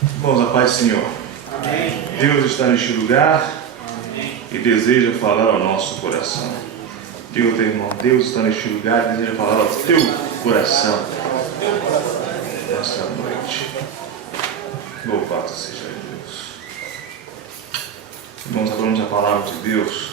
Irmãos, a paz do Senhor. Amém. Deus está neste lugar. Amém. E deseja falar ao nosso coração. Diga ao teu irmão, Deus está neste lugar e deseja falar ao teu coração nesta noite. Louvado seja Deus. Irmãos, falamos a palavra de Deus.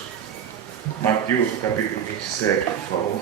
Mateus, capítulo 27, por favor.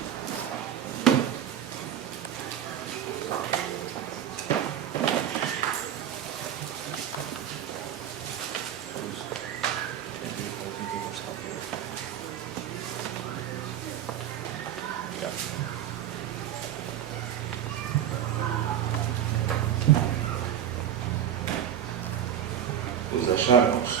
Os acharam, irmãos?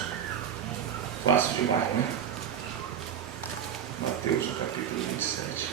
Fácil demais, né? Mateus, capítulo 27.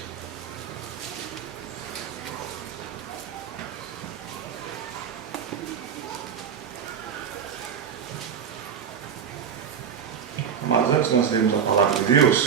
Mas antes de nós lermos a palavra de Deus,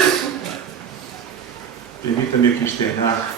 permita-me aqui externar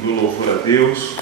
meu louvor a Deus,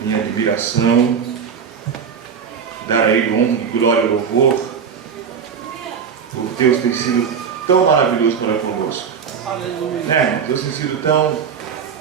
minha admiração, dar a Ele honra, glória e louvor, por Deus tem sido tão maravilhoso para conosco. Deus tem sido tão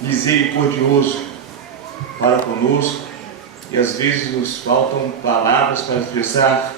misericordioso para conosco, e às vezes nos faltam palavras para expressar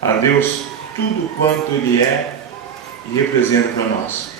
a Deus tudo quanto Ele é e representa para nós.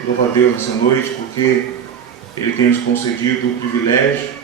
Eu louvo a Deus nessa noite porque Ele tem nos concedido o privilégio,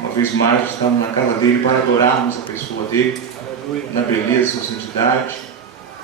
uma vez mais, de estarmos na casa dele para adorarmos a pessoa dele, na beleza, sua santidade.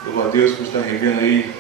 Louvo a Deus por estar revendo aí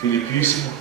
Filipíssimo.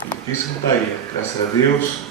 Filipíssimo está aí, graças a Deus.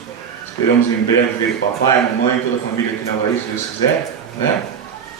Esperamos em breve ver o papai, a mamãe e toda a família aqui na Bahia, se Deus quiser, né?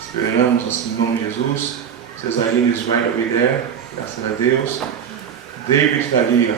Esperamos assim, em nome de Jesus. Cesarina is right over there, graças a Deus. David está ali, ó.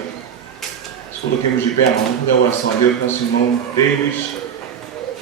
Se coloquemos de pé, vamos dar oração a Deus, nosso irmão David.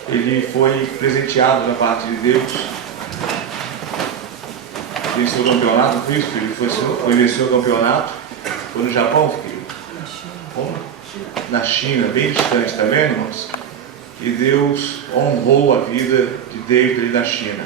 Ele foi presenteado da parte de Deus. Venceu o campeonato, foi isso, filho? Foi vencer o campeonato. Foi no Japão, filho? Como? Na China, bem distante, está vendo, irmãos? E Deus honrou a vida de David ali na China.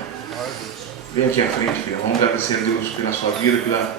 Vem aqui à frente, filho. Vamos agradecer a Deus pela sua vida,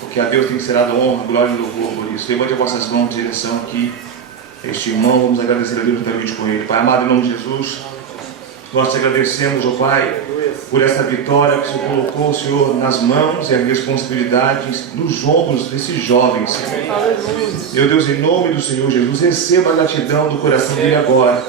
porque a Deus tem que ser dado honra, glória e louvor por isso. Levante as vossas mãos em direção aqui. Este irmão, vamos agradecer a Deus juntamente com ele. Pai amado, em nome de Jesus, nós te agradecemos, ó Pai, por essa vitória que o Senhor colocou, Senhor, nas mãos e a responsabilidade nos ombros desses jovens. Meu Deus, em nome do Senhor Jesus, receba a gratidão do coração dele agora,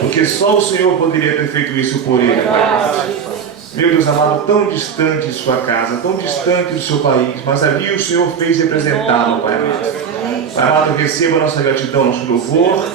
porque só o Senhor poderia ter feito isso por ele, Pai. Meu Deus amado, tão distante de sua casa, tão distante do seu país, mas ali o Senhor fez representá-lo, Pai amado. Pai amado, receba a nossa gratidão, nosso louvor,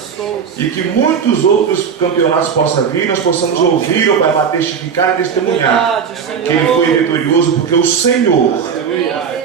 e que muitos outros campeonatos possam vir, nós possamos ouvir, ó Pai amado, testificar e testemunhar que ele foi vitorioso, porque o Senhor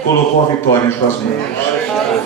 colocou a vitória em suas mãos.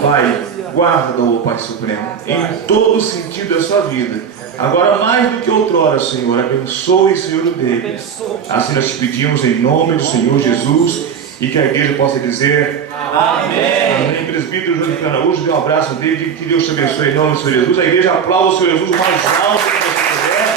Pai, guarda-o, Pai Supremo, em todo o sentido da sua vida. Agora, mais do que outrora, Senhor, abençoe, Senhor, o dele. Assim nós te pedimos em nome do Senhor Jesus, e que a igreja possa dizer amém. Amém. Presbítero José Araújo, dê um abraço dele, que Deus te abençoe em nome do Senhor Jesus. A igreja aplauda o Senhor Jesus o mais alto que você puder.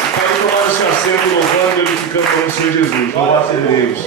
E pode tomar o seu assento louvando e glorificando o nome do Senhor Jesus. Louvado seja Deus.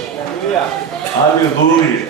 Aleluia.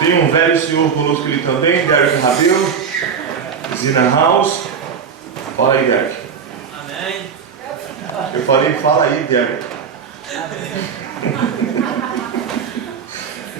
Tem um velho senhor conosco ali também, Derek Rabelo, Zina House. Fala aí, Derek. Amém. Eu falei, fala aí, Derek.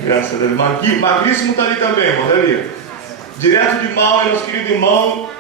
Graças a Deus. Magríssimo está ali também, irmão. Ali. Direto de Mal, é nosso querido irmão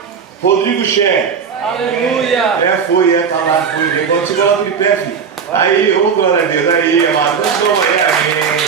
Rodrigo Xé. Aleluia. Tá lá, foi. Quando você coloca de pé, filho. Aí, ô glória a Deus. Aí, amado. Vamos aí, amém.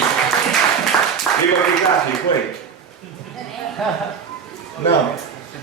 Veio pra ficar, filho, foi? Não.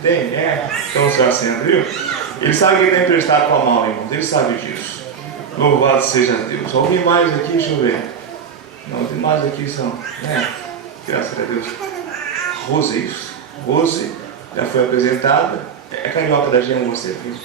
Tem? Então se assenta, viu? Ele sabe que ele está emprestado com a mão, irmãos. Ele sabe disso. Louvado seja Deus. Alguém mais aqui? Deixa eu ver. Não, tem mais aqui são. Graças a Deus. Rose, isso. Rose já foi apresentada. É carioca da gema você, filho?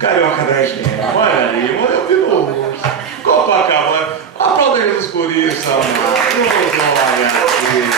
Carioca da gema. Olha ali, olha de novo. Copacabana. Aplauda Jesus por isso, amado. Glória a Deus.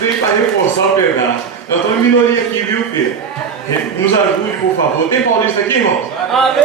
veio para reforçar o pedaço. Nós estamos em minoria aqui, viu, Pedro? Nos ajude, por favor. Tem paulista aqui, irmãos? Amém!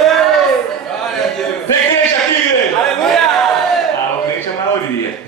Tem crente aqui, igreja? Aleluia! O crente é a maioria.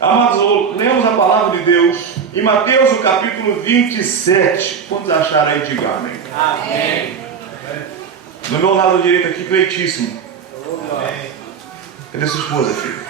Amados, lemos a palavra de Deus em Mateus, no capítulo 27. Quantos acharam aí, diga amém. Amém! Do meu lado direito aqui, Cleitíssimo. Amém! Cadê sua esposa, filho?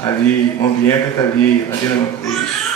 Ali, uma Bianca está ali, na dinâmica deles.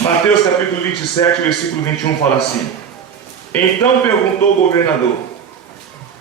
Mateus capítulo 27, versículo 21 fala assim: Então perguntou o governador: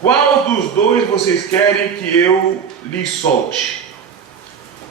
Qual dos dois vocês querem que eu lhes solte?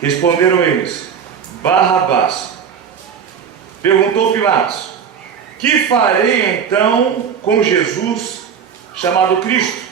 Responderam eles: Barrabás. Perguntou Pilatos: Que farei então com Jesus, chamado Cristo?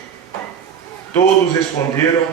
Todos responderam: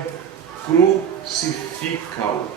Crucifica-o.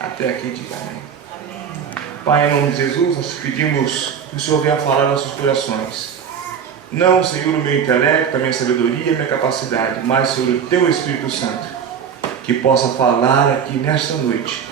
Até aqui, diga amém. Pai, em nome de Jesus, nós pedimos que o Senhor venha falar nos nossos corações. Não, Senhor, o meu intelecto, a minha sabedoria, a minha capacidade, mas, Senhor, o Teu Espírito Santo, que possa falar aqui nesta noite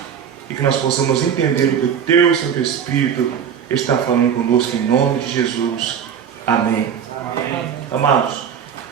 e que nós possamos entender o que o Teu Santo Espírito está falando conosco, em nome de Jesus. Amém. Amém. Amados,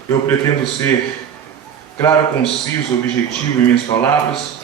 eu pretendo ser claro, conciso, objetivo em minhas palavras,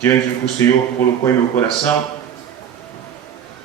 diante do que o Senhor colocou em meu coração.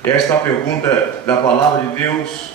Esta é a pergunta da palavra de Deus: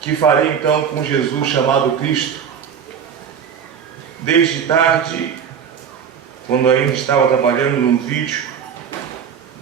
que farei então com Jesus chamado Cristo? Desde tarde, quando ainda estava trabalhando num vídeo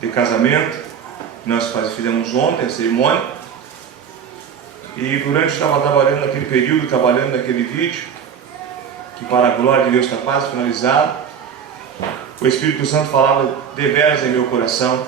de casamento, que nós fizemos ontem, a cerimônia, e durante estava trabalhando naquele período, trabalhando naquele vídeo, que para a glória de Deus está quase finalizado, o Espírito Santo falava deveras em meu coração,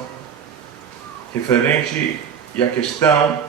referente à questão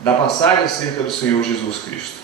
da passagem acerca do Senhor Jesus Cristo.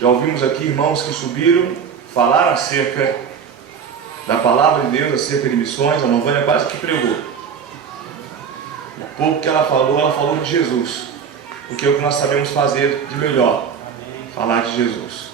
Já ouvimos aqui irmãos que subiram, falaram acerca da palavra de Deus, acerca de missões. A Novânia quase que pregou. O pouco que ela falou de Jesus, porque é o que nós sabemos fazer de melhor, falar de Jesus.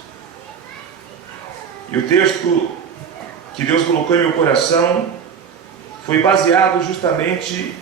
E o texto que Deus colocou em meu coração foi baseado justamente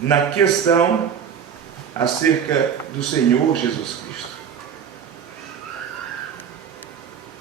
na questão acerca do Senhor Jesus Cristo.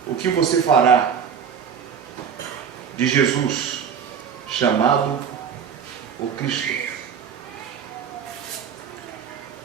O que você fará de Jesus, chamado o Cristo?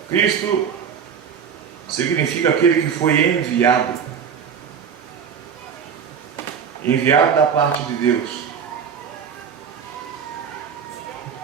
Cristo significa aquele que foi enviado. Enviado da parte de Deus.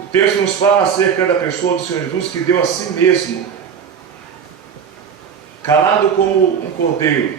O texto nos fala acerca da pessoa do Senhor Jesus, que deu a si mesmo, calado como um cordeiro,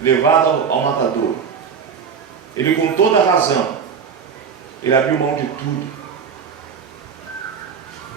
levado ao matador. Ele, com toda a razão, ele abriu mão de tudo.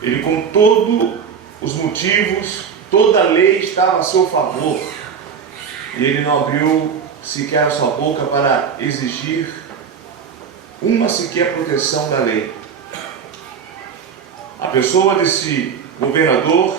Ele, com todos os motivos, toda a lei estava a seu favor, e ele não abriu sequer a sua boca para exigir uma sequer proteção da lei. A pessoa desse governador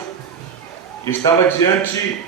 estava diante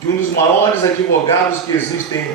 de um dos maiores advogados que existem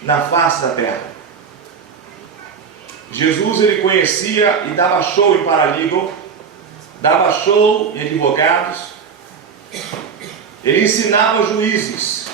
na face da terra. Jesus, ele conhecia e dava show em paralegal, dava show em advogados. Ele ensinava juízes,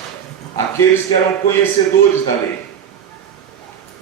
aqueles que eram conhecedores da lei.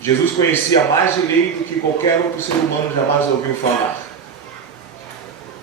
Jesus conhecia mais de lei do que qualquer outro ser humano jamais ouviu falar.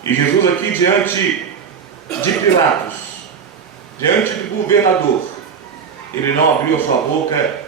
E Jesus aqui diante de Pilatos, diante do governador, ele não abriu a sua boca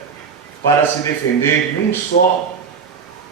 para se defender em um só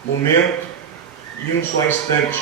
momento, em um só instante.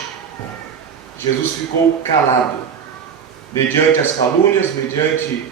Jesus ficou calado, mediante as calúnias, mediante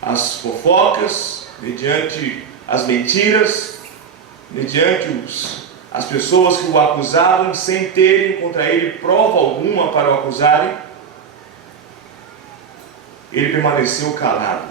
as fofocas, mediante as mentiras, mediante as pessoas que o acusavam sem terem contra ele prova alguma para o acusarem. Ele permaneceu calado.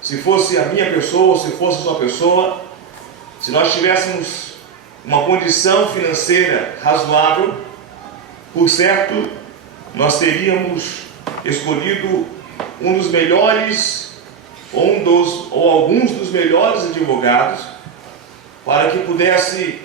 Se fosse a minha pessoa, ou se fosse a sua pessoa, se nós tivéssemos uma condição financeira razoável, por certo, nós teríamos escolhido um dos melhores, ou alguns dos melhores advogados, para que pudesse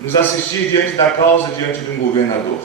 nos assistir diante da causa, diante de um governador.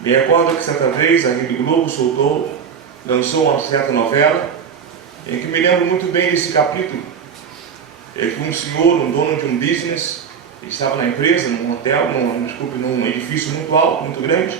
Me recordo que certa vez a Rede Globo lançou uma certa novela, em que me lembro muito bem desse capítulo, é que um senhor, um dono de um business, ele estava na empresa, num hotel, num edifício muito alto, muito grande.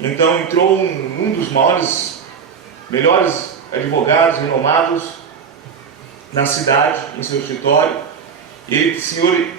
Então entrou um dos melhores advogados renomados na cidade, em seu escritório. E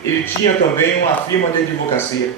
ele tinha também uma firma de advocacia.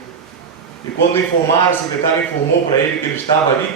E quando informaram, a secretária informou para ele que ele estava ali,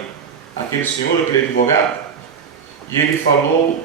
aquele senhor, aquele advogado, e ele falou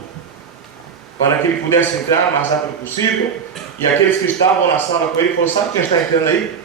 para que ele pudesse entrar o mais rápido possível. E aqueles que estavam na sala com ele falaram: sabe quem está entrando aí?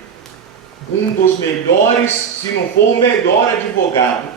Um dos melhores, se não for o melhor advogado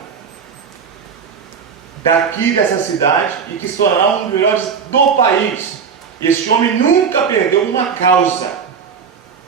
daqui dessa cidade, e que se tornará um dos melhores do país. Este homem nunca perdeu uma causa.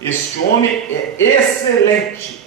Este homem é excelente.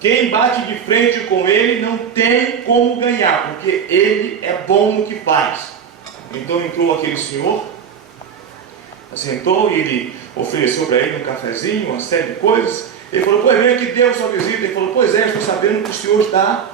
Quem bate de frente com ele não tem como ganhar, porque ele é bom no que faz. Então entrou aquele senhor, sentou e ele ofereceu para ele um cafezinho, uma série de coisas. Ele falou: pois bem, que deu sua visita. Ele falou: pois é, estou sabendo que o senhor está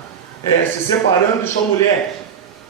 se separando de sua mulher.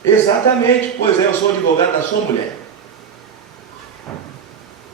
Exatamente, pois é, eu sou advogado da sua mulher.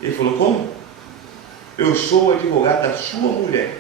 Ele falou: como? Eu sou advogado da sua mulher.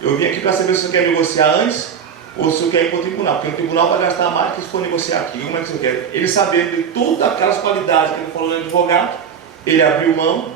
Eu vim aqui para saber se você quer negociar antes ou se você quer ir para o tribunal, porque o tribunal vai gastar mais que se for negociar aqui. Como é que você quer? Ele, sabendo de todas aquelas qualidades que ele falou no advogado, ele abriu mão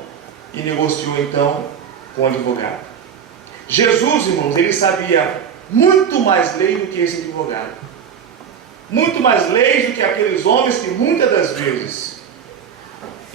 e negociou então com o advogado. Jesus, irmãos, ele sabia muito mais lei do que esse advogado. Muito mais leis do que aqueles homens que muitas das vezes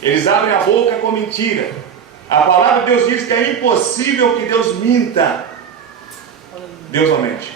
eles abrem a boca com mentira. A palavra de Deus diz que é impossível que Deus minta. Deus não mente.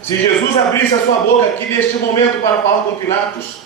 Se Jesus abrisse a sua boca aqui neste momento para falar com Pilatos,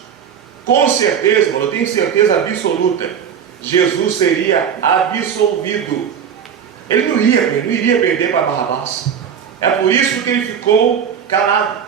com certeza, eu tenho certeza absoluta, Jesus seria absolvido. Ele não iria perder para Barrabás. É por isso que ele ficou calado.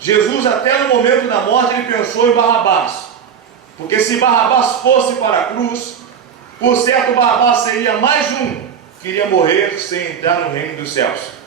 Jesus, até no momento da morte, ele pensou em Barrabás. Porque se Barrabás fosse para a cruz, por certo Barrabás seria mais um que iria morrer sem entrar no reino dos céus.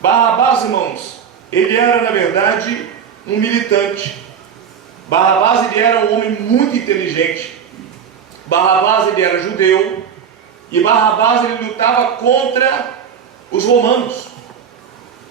Barrabás, irmãos, ele era na verdade um militante. Barrabás, ele era um homem muito inteligente. Barrabás, ele era judeu. E Barrabás, ele lutava contra os romanos.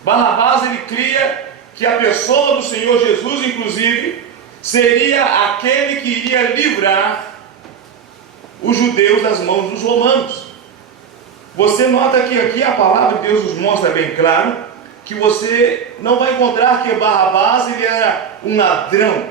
Barrabás, ele cria que a pessoa do Senhor Jesus, inclusive, seria aquele que iria livrar os judeus das mãos dos romanos. Você nota que aqui a palavra de Deus nos mostra bem claro que você não vai encontrar que Barrabás ele era um ladrão,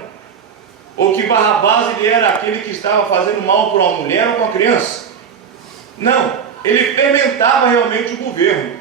ou que Barrabás ele era aquele que estava fazendo mal para uma mulher ou para uma criança. Não, ele fermentava realmente o governo.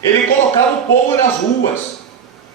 Ele colocava o povo nas ruas.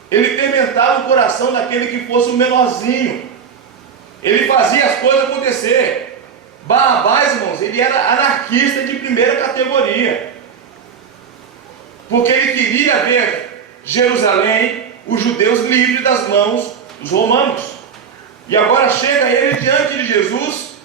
Ele fermentava o coração daquele que fosse o menorzinho. Ele fazia as coisas acontecer. Barrabás, irmãos, ele era anarquista de primeira categoria. Porque ele queria ver Jerusalém, os judeus livres das mãos dos romanos. E agora chega ele diante de Jesus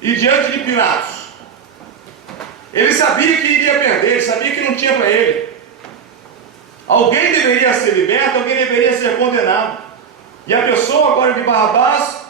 e diante de Pilatos. Ele sabia que iria perder, ele sabia que não tinha para ele. Alguém deveria ser liberto, alguém deveria ser condenado. E a pessoa agora de Barrabás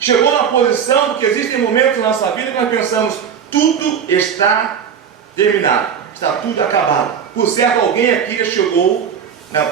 chegou na posição, porque existem momentos na nossa vida que nós pensamos: tudo está terminado, está tudo acabado. Por certo, alguém aqui já chegou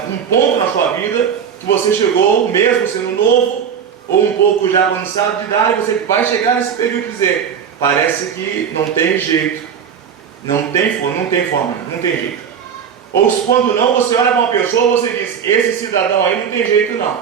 um ponto na sua vida que você chegou, mesmo sendo novo ou um pouco já avançado de idade, você vai chegar nesse período e dizer: parece que não tem jeito, não tem forma, não tem jeito. Ou quando não, você olha para uma pessoa e você diz: esse cidadão aí não tem jeito não.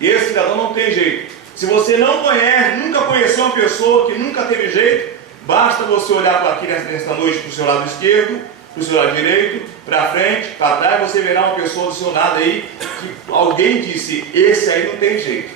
Esse cidadão não tem jeito. Se você não conhece, nunca conheceu uma pessoa que nunca teve jeito, basta você olhar para aqui nesta noite para o seu lado esquerdo, para o seu lado direito, para frente, para trás, você verá uma pessoa do seu lado aí, que alguém disse: esse aí não tem jeito.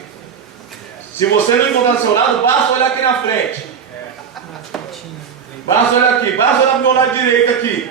Se você não encontrar do seu lado, basta olhar aqui na frente. Basta olhar aqui, basta olhar para o meu lado direito aqui.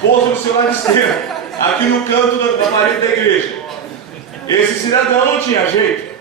Posto do seu lado esquerdo, aqui no canto da parede da igreja. Esse cidadão não tinha jeito.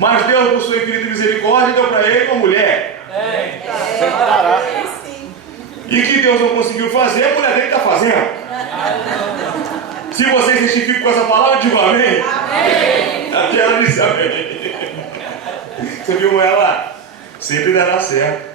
Mas Deus, por sua infinita misericórdia, deu para ele uma mulher. E que Deus não conseguiu fazer, a mulher dele está fazendo. Se você se identifica com essa palavra, diga amém. Amém. Aqui ela disse amém. Você viu ela? Sempre dará certo.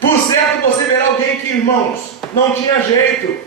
Por certo, você verá alguém que, irmãos, não tinha jeito.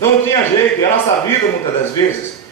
Não tinha jeito. E a nossa vida, muitas das vezes,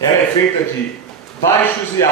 ela é feita de baixos e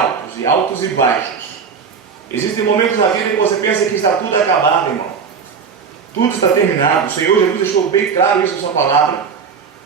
altos e baixos. Existem momentos na vida em que você pensa que está tudo acabado, irmão. Tudo está terminado. O Senhor Jesus deixou bem claro isso na sua palavra.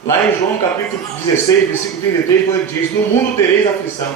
Lá em João capítulo 16, versículo 33, quando ele diz: no mundo tereis aflição.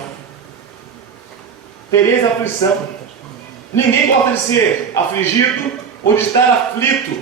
Tereis aflição. Ninguém gosta de ser afligido ou de estar aflito.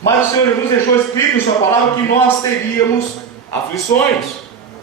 Mas o Senhor Jesus deixou escrito em sua palavra que nós teríamos aflições.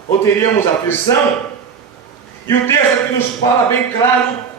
Ou teríamos aflição. E o texto aqui nos fala bem claro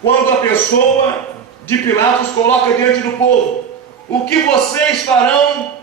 quando a pessoa de Pilatos coloca diante do povo: o que vocês farão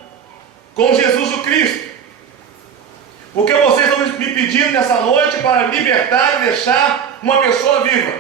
com Jesus o Cristo? Porque vocês estão me pedindo nessa noite para libertar e deixar uma pessoa viva.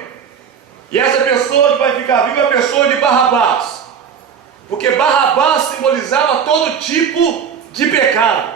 E essa pessoa que vai ficar viva é a pessoa de Barrabás. Porque Barrabás simbolizava todo tipo de pecado.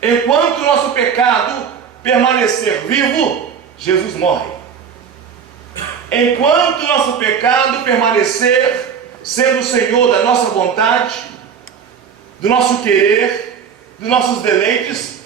Enquanto o nosso pecado permanecer vivo, Jesus morre. Enquanto o nosso pecado permanecer sendo o Senhor da nossa vontade, do nosso querer, dos nossos deleites,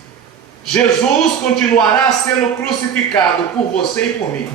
Jesus continuará sendo crucificado por você e por mim.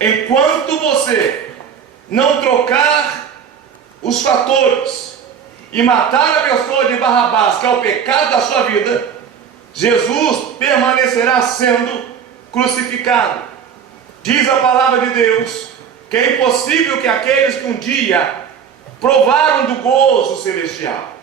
Enquanto você não trocar os fatores e matar a pessoa de Barrabás, que é o pecado da sua vida, Jesus permanecerá sendo crucificado. Diz a palavra de Deus que é impossível que aqueles que um dia provaram do gozo celestial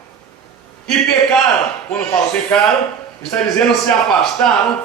e pecaram, quando fala pecaram, está dizendo se afastaram,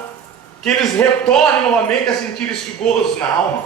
que eles retornem novamente a sentir esse gozo na alma.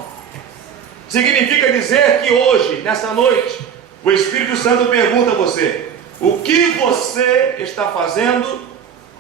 Significa dizer que hoje, nessa noite, o Espírito Santo pergunta a você: o que você está fazendo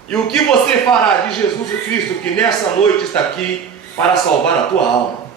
e o que você fará de Jesus o Cristo, que nessa noite está aqui para salvar a tua alma?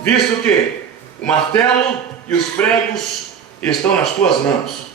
Visto que o martelo e os pregos estão nas tuas mãos.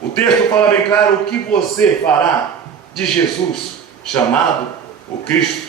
O texto fala bem claro o que você fará de Jesus, chamado o Cristo.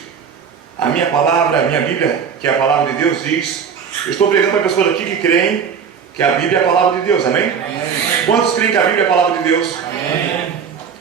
A minha palavra, a minha Bíblia, que é a palavra de Deus, diz: eu estou pregando para pessoas aqui que creem que a Bíblia é a palavra de Deus, amém? Amém. Quantos creem que a Bíblia é a palavra de Deus? Amém.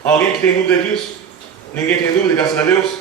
Alguém que tem dúvida disso? Ninguém tem dúvida, graças a Deus?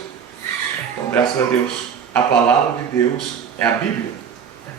Então, graças a Deus, a palavra de Deus é a Bíblia.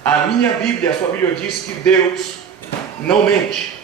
A minha Bíblia, a sua Bíblia, diz que Deus não mente.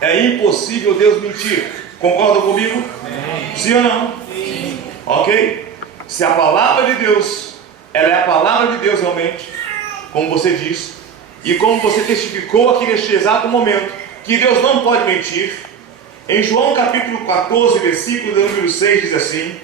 É impossível Deus mentir. Concordam comigo? Amém. Sim ou não? Sim. Ok? Se a palavra de Deus, ela é a palavra de Deus realmente, como você diz, e como você testificou aqui neste exato momento, que Deus não pode mentir, em João capítulo 14, versículo número 6, diz assim: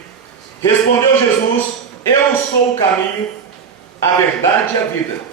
respondeu Jesus: eu sou o caminho, a verdade e a vida.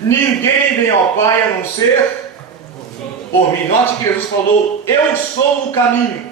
Ninguém vem ao Pai a não ser por mim. Note que Jesus falou: eu sou o caminho.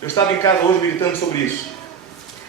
Eu estava em casa hoje meditando sobre isso.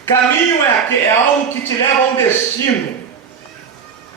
Caminho é algo que te leva a um destino.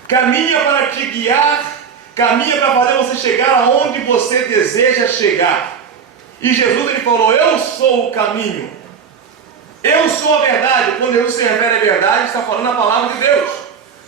Caminho é para te guiar. Caminho é para fazer você chegar aonde você deseja chegar. E Jesus, ele falou: eu sou o caminho. Eu sou a verdade. Quando Jesus se refere à verdade, está falando a palavra de Deus.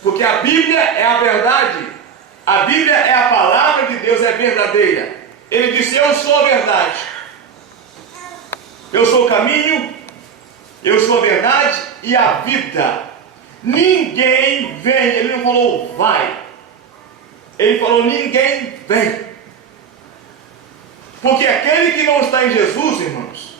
Porque a Bíblia é a verdade. A Bíblia é a palavra de Deus, é verdadeira. Ele disse: eu sou a verdade. Eu sou o caminho, eu sou a verdade e a vida. Ninguém vem. Ele não falou vai. Ele falou ninguém vem. Porque aquele que não está em Jesus, irmãos,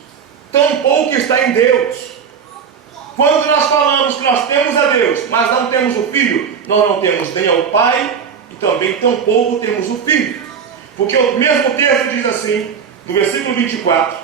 tampouco está em Deus. Quando nós falamos que nós temos a Deus, mas não temos o Filho, nós não temos nem ao Pai e também tampouco temos o Filho. Porque o mesmo texto diz assim, no versículo 24: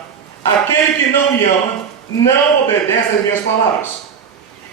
aquele que não me ama, não obedece às minhas palavras.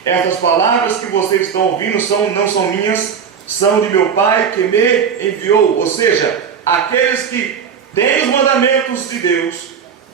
Essas palavras que vocês estão ouvindo não são minhas, são de meu Pai que me enviou. Ou seja, aqueles que têm os mandamentos de Deus,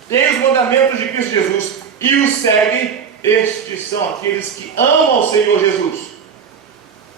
têm os mandamentos de Cristo Jesus e os seguem, estes são aqueles que amam o Senhor Jesus.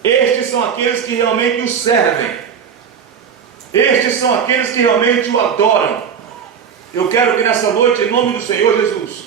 Estes são aqueles que realmente o servem. Estes são aqueles que realmente o adoram. Eu quero que nessa noite, em nome do Senhor Jesus,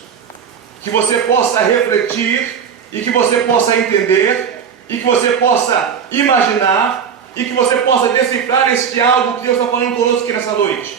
que você possa refletir e que você possa entender e que você possa imaginar e que você possa decifrar este algo que Deus está falando conosco aqui nessa noite.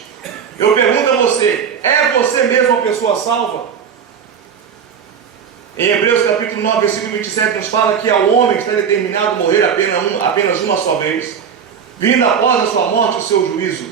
Eu pergunto a você, é você mesmo a pessoa salva? Em Hebreus capítulo 9, versículo 27 nos fala que ao homem está determinado morrer apenas uma só vez, vindo após a sua morte o seu juízo.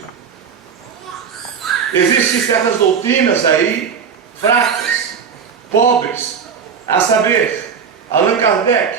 Existem certas doutrinas aí, fracas, pobres, a saber, Allan Kardec,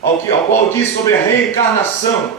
ao qual diz sobre a reencarnação,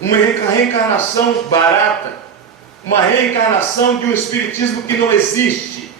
uma reencarnação barata, uma reencarnação de um espiritismo que não existe.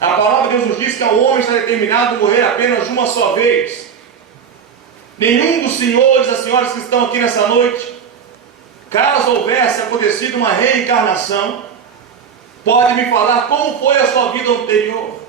A palavra de Deus nos diz que ao homem está determinado morrer apenas uma só vez. Nenhum dos senhores e das senhoras que estão aqui nessa noite, caso houvesse acontecido uma reencarnação, pode me falar como foi a sua vida anterior,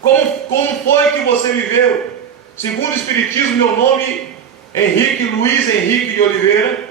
como foi que você viveu. Segundo o Espiritismo, meu nome é Luiz Henrique de Oliveira.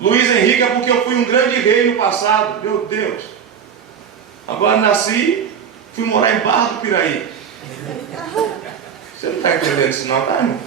Luiz Henrique é porque eu fui um grande rei no passado. Meu Deus. Agora nasci, fui morar em Barra do Piraí. Você não está entendendo isso não, tá, irmão?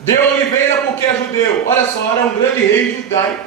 De Oliveira porque é judeu. Olha só, era um grande rei judaico.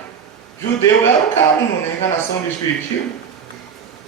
Judeu era o cara na reencarnação do Espiritismo.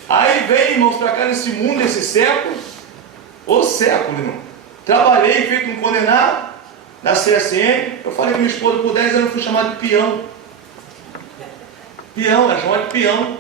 Aí vem, irmãos, para cá nesse mundo, nesse século, o século, irmão. Trabalhei, feito um condenado na CSN. Eu falei com minha esposa, por 10 anos eu fui chamado de peão. Peão, era chamado de peão.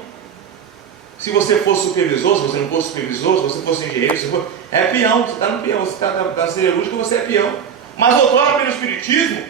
Se você fosse supervisor, se você não fosse supervisor, se você fosse engenheiro, se for, é peão, você está no peão, você está da siderúrgica, você é peão. Mas outrora, pelo Espiritismo,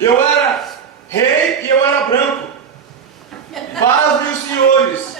eu era rei e eu era branco. Pasmem os senhores.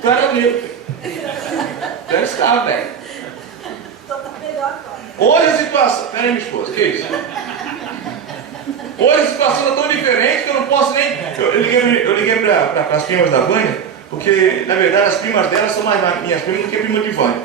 Tu era negro. Tu era escravo, velho. Hoje a situação... Pera aí, minha esposa, que é isso? Hoje a situação está tão diferente que eu não posso nem... Eu liguei para as primas da Vânia, porque, na verdade, as primas dela são mais minhas primas do que prima de Vânia.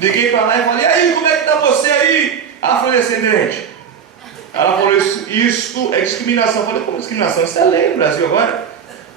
Liguei para lá e falei, e aí, como é que está você aí, afrodescendente? Ela falou, isso é discriminação. Eu falei, como discriminação? Isso é lei no Brasil agora.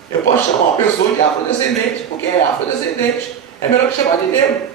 Eu posso chamar uma pessoa de afrodescendente, porque é afrodescendente. É melhor que chamar de negro.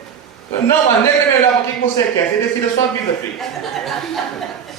Não, mas negro é melhor. Para quem você quer? Você decide a sua vida, filho.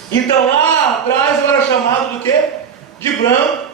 Então lá atrás eu era chamado do quê? De branco.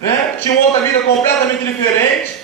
Né? Tinha uma outra vida completamente diferente.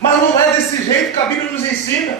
Mas não é desse jeito que a Bíblia nos ensina.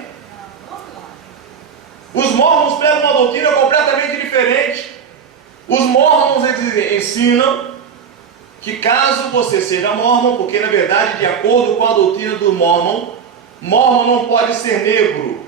Os mormons pregam uma doutrina completamente diferente. Os mormons ensinam que caso você seja mormon, porque na verdade, de acordo com a doutrina do mormon não pode ser negro.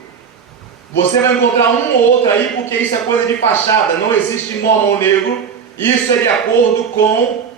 Você vai encontrar um ou outro aí, porque isso é coisa de fachada. Não existe mormon negro. Isso é de acordo com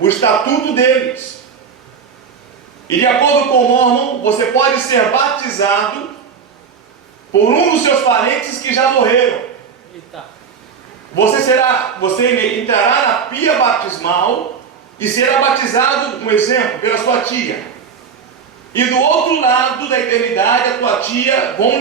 o estatuto deles. E de acordo com o mormon, você pode ser batizado por um dos seus parentes que já morreram. Você entrará na pia batismal e será batizado, um exemplo, pela sua tia. E do outro lado da eternidade, a tua tia vão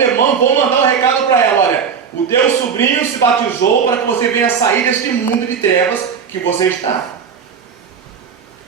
mandar um recado para ela: olha, o teu sobrinho se batizou para que você venha sair deste mundo de trevas que você está.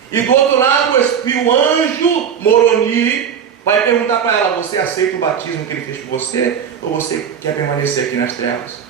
E do outro lado, o anjo Moroni vai perguntar para ela: você aceita o batismo que ele fez por você? Ou você quer permanecer aqui nas trevas?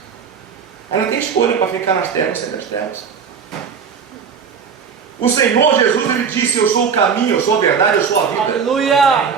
Ela não tem escolha para ficar nas trevas, sair das trevas. O Senhor Jesus, ele disse: eu sou o caminho, eu sou a verdade, eu sou a vida. Aleluia!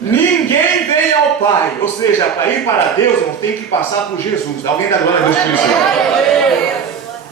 Ninguém vem ao Pai. Ou seja, para ir para Deus, não tem que passar por Jesus. Alguém dá glória a Deus por isso?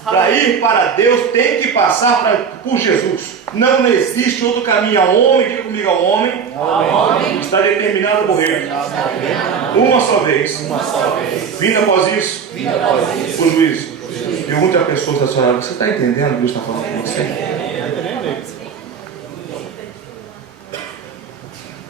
Para ir para Deus, tem que passar por Jesus. Não existe outro caminho. Ao homem, diga comigo, ao homem, está determinado a morrer. Uma só vez. Vindo após isso, o juízo. Pergunte a pessoa da sua área: você está entendendo o que Deus está falando com você?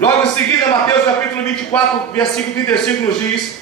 Logo em seguida, Mateus capítulo 24, versículo 35 nos diz: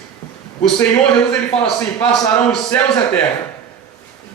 o Senhor Jesus, ele fala assim: passarão os céus e a terra,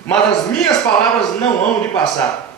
mas as minhas palavras não hão de passar.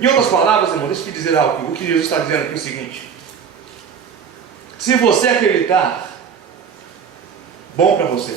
Em outras palavras, irmão, deixa eu te dizer algo. O que Jesus está dizendo aqui é o seguinte: Se você acreditar, bom para você.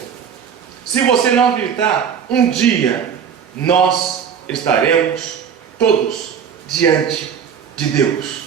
Se você não acreditar, um dia nós estaremos todos diante de Deus.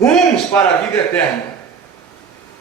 Uns para a vida eterna,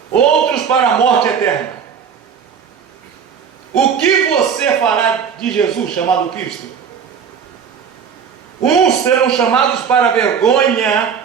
outros para a morte eterna. O que você fará de Jesus, chamado Cristo? Uns serão chamados para a vergonha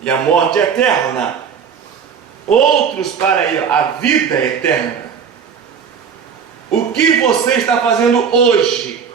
e a morte eterna, outros para a vida eterna. O que você está fazendo hoje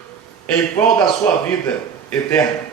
em prol da sua vida eterna?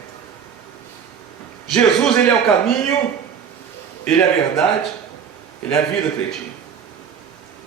Jesus, Ele é o caminho, Ele é a verdade, Ele é a vida, Cleitinho.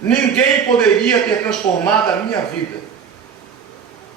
Ninguém poderia ter transformado a minha vida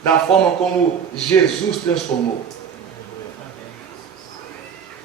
da forma como Jesus transformou.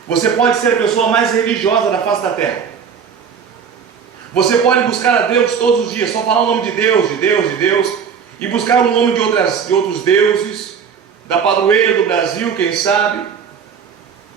Você pode ser a pessoa mais religiosa da face da terra. Você pode buscar a Deus todos os dias, só falar o nome de Deus, de Deus, de Deus, e buscar o nome de outros deuses, da padroeira do Brasil, quem sabe,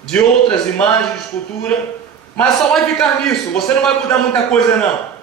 de outras imagens de escultura, mas só vai ficar nisso. Você não vai mudar muita coisa não.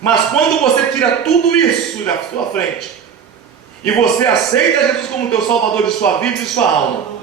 Mas quando você tira tudo isso da sua frente e você aceita Jesus como teu Salvador de sua vida e de sua alma,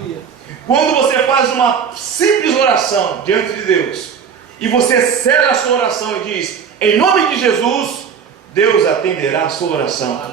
quando você faz uma simples oração diante de Deus e você cela a sua oração e diz, em nome de Jesus, Deus atenderá a sua oração.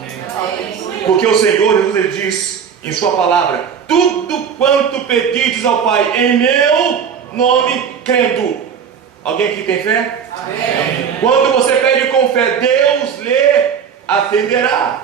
Porque o Senhor Jesus, Ele diz em sua palavra, tudo quanto pedides ao Pai em meu nome, crendo. Alguém aqui tem fé? Amém. Quando você pede com fé, Deus lhe atenderá.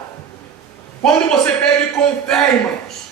Quando você pede com fé, irmãos.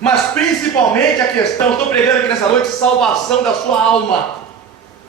Mas principalmente a questão, estou pregando aqui nessa noite, salvação da sua alma.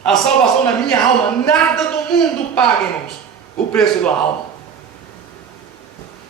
A salvação da minha alma. Nada do mundo paga, irmãos, o preço da alma.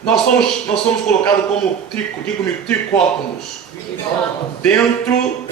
Nós somos colocados como, diga comigo, tricótomos. Dentro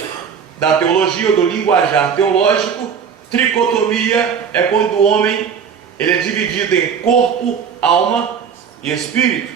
da teologia ou do linguajar teológico, tricotomia é quando o homem ele é dividido em corpo, alma e espírito.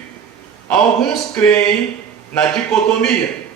Alguns creem na dicotomia.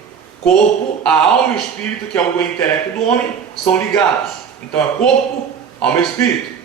Corpo, a alma e o espírito, que é o intelecto do homem, são ligados. Então é corpo, alma e espírito.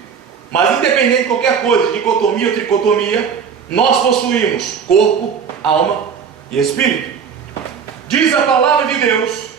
Mas independente de qualquer coisa, dicotomia ou tricotomia, nós possuímos corpo, alma e espírito. Diz a palavra de Deus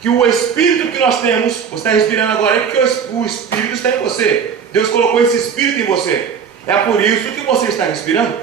que o espírito que nós temos, você está respirando agora, é porque o espírito está em você. Deus colocou esse espírito em você. É por isso que você está respirando.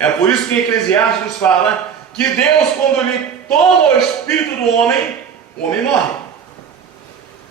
É por isso que em Eclesiastes nos fala que Deus, quando Ele toma o espírito do homem, o homem morre.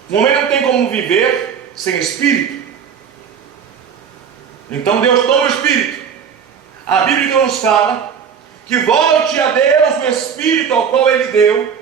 O homem não tem como viver sem espírito. Então Deus toma o espírito. A Bíblia então nos fala que volte a Deus o espírito ao qual Ele deu,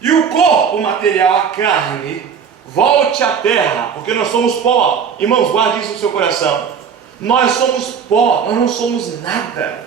e o corpo material, a carne, volte à terra, porque nós somos pó. Irmãos, guarde isso no seu coração. Nós somos pó, nós não somos nada.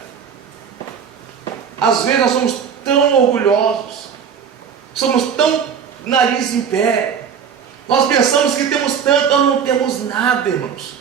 Às vezes nós somos tão orgulhosos, somos tão nariz em pé. Nós pensamos que temos tanto, nós não temos nada, irmãos.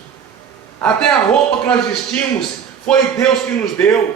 Até a roupa que nós vestimos foi Deus que nos deu.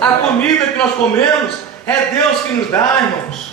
A comida que nós comemos é Deus que nos dá, irmãos.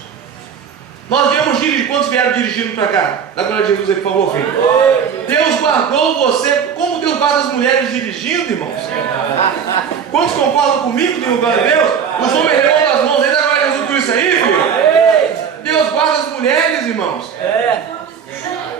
Nós viemos dirigir, quantos vieram dirigindo para cá? Dá glória a Jesus aí, por favor, filho. Deus guardou você, como Deus guarda as mulheres dirigindo, irmãos? Quantos concordam comigo, Deus glória a Deus? Os homens levantam as mãos, aí dá glória a Jesus por isso aí, filho. Deus guarda as mulheres, irmãos.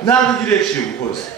Nada diretivo, coisa.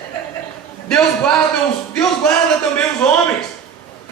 Deus guarda também os homens.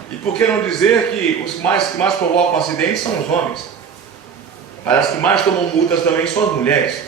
E por que não dizer que os que mais provocam acidentes são os homens? Mas as que mais tomam multas também são as mulheres.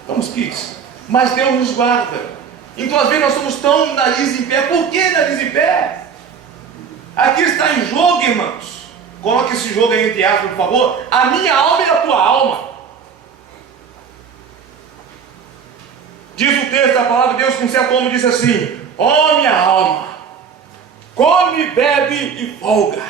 Estamos quites. Mas Deus nos guarda. Então às vezes nós somos tão nariz em pé. Por que nariz em pé? Aqui está em jogo, irmãos. Coloque esse jogo aí entre aspas, por favor. A minha alma e a tua alma. Diz o texto da palavra de Deus que um certo homem disse assim: ó minha alma, come, bebe e folga.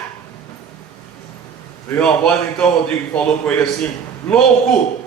Veio uma voz então, Rodrigo falou com ele assim: louco,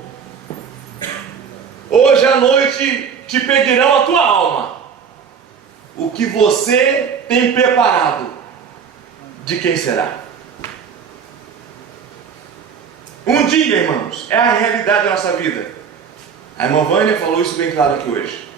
hoje à noite te pedirão a tua alma. O que você tem preparado, de quem será? Um dia, irmãos, é a realidade da nossa vida. A irmã Vânia falou isso bem claro aqui hoje.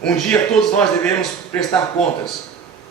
Um dia todos nós devemos prestar contas,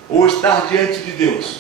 ou estar diante de Deus.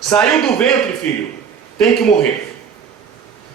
Saiu do ventre, filho, tem que morrer.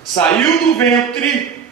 Saiu do ventre,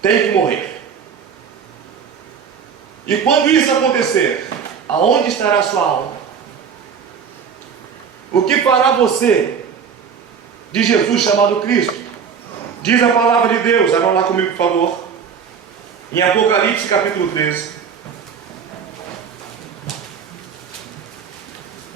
tem que morrer. E quando isso acontecer, aonde estará a sua alma? O que fará você de Jesus chamado Cristo? Diz a palavra de Deus, abra lá comigo por favor, em Apocalipse capítulo 13.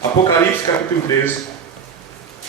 Apocalipse capítulo 13,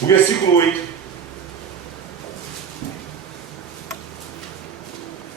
o versículo 8.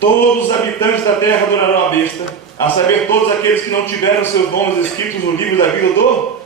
Todos os habitantes da terra adorarão a besta, a saber, todos aqueles que não tiveram seus nomes escritos no livro da vida do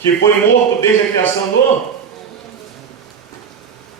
que foi morto desde a criação do.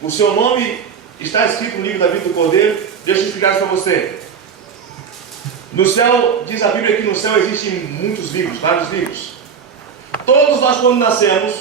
O seu nome está escrito no livro da vida do Cordeiro. Deixa eu explicar isso para você. No céu, diz a Bíblia que no céu existem muitos livros, vários livros. Todos nós, quando nascemos,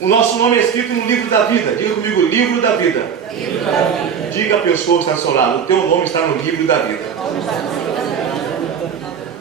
o nosso nome é escrito no livro da vida. Diga comigo, livro da vida. Livro da vida. Diga a pessoa que está ao seu lado, o teu nome está no livro da vida.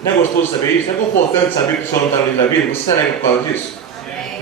Não é gostoso saber isso? Não é confortante saber que o seu nome está no livro da vida? Você se alegra por causa disso?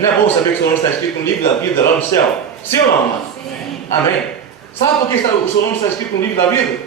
Não é bom saber que o seu nome está escrito no livro da vida lá no céu? Sim ou não, amado? Sim. Amém? Sabe por que o seu nome está escrito no livro da vida?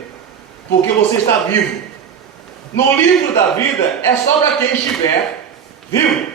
Porque você está vivo. No livro da vida é só para quem estiver vivo.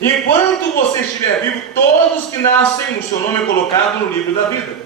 Enquanto você estiver vivo, todos que nascem, o seu nome é colocado no livro da vida.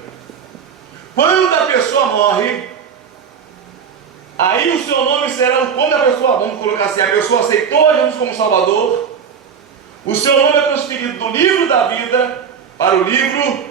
Quando a pessoa morre, aí o seu nome será, quando a pessoa, vamos colocar assim, a pessoa aceitou Jesus como Salvador, o seu nome é transferido do livro da vida para o livro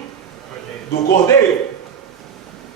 do Cordeiro.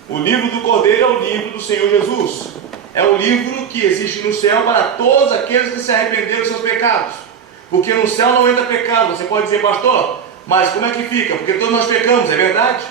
O livro do Cordeiro é o livro do Senhor Jesus. É o livro que existe no céu para todos aqueles que se arrependeram dos seus pecados. Porque no céu não entra pecado. Você pode dizer, pastor, mas como é que fica? Porque todos nós pecamos, é verdade?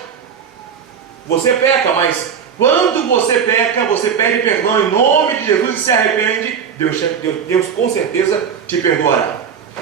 Você peca, mas quando você peca, você pede perdão em nome de Jesus e se arrepende, Deus com certeza te perdoará.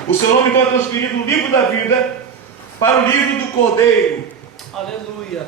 O seu nome então é transferido do livro da vida para o livro do Cordeiro. Aleluia.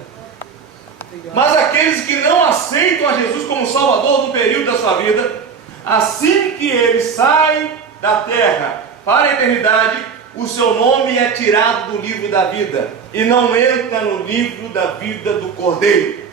Mas aqueles que não aceitam a Jesus como Salvador no período da sua vida, assim que eles saem da terra para a eternidade, o seu nome é tirado do livro da vida e não entra no livro da vida do Cordeiro.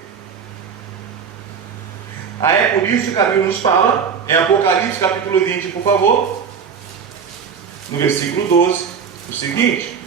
É por isso que a Bíblia nos fala, em Apocalipse capítulo 20, por favor, no versículo 12, o seguinte: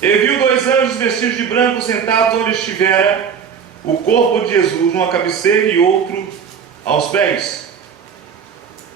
e viu dois anjos vestidos de branco sentados onde estivera o corpo de Jesus, numa cabeceira e outro aos pés.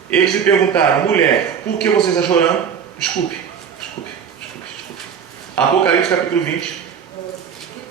Eles lhe perguntaram: mulher, por que você está chorando? Desculpe. Apocalipse capítulo 20,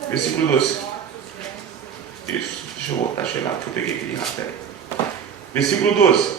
versículo 12. Isso, deixa eu voltar, chegar, porque eu peguei aquele rapé. Versículo 12.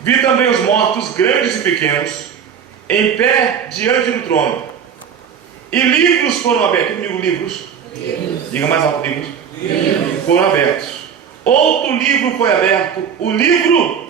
Vi também os mortos, grandes e pequenos, em pé diante do trono. E livros foram abertos. Comigo, livros. Diga mais alto, livros. Foram abertos. Outro livro foi aberto, o livro.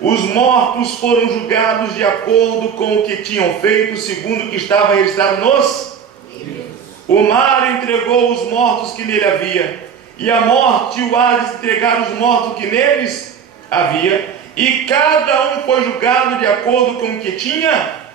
Os mortos foram julgados de acordo com o que tinham feito, segundo o que estava registrado nos livros. O mar entregou os mortos que nele havia, e a morte e o Hades entregaram os mortos que neles havia, e cada um foi julgado de acordo com o que tinha.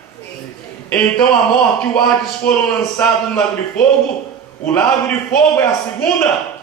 Então a morte e o Hades foram lançados no lago de fogo. O lago de fogo é a segunda.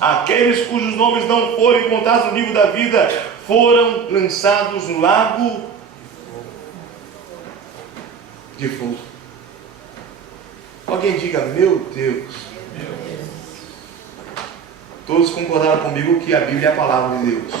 Aqueles cujos nomes não foram encontrados no livro da vida foram lançados no lago de fogo. Alguém diga: meu Deus. Todos concordaram comigo que a Bíblia é a palavra de Deus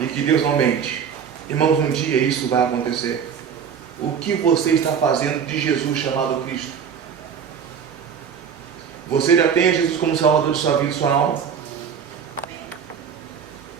e que Deus não mente. Irmãos, um dia isso vai acontecer. O que você está fazendo de Jesus chamado Cristo? Você já tem Jesus como Salvador de sua vida e sua alma?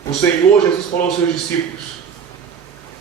O Senhor Jesus falou aos seus discípulos: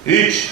ide,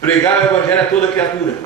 pregar o Evangelho a toda criatura.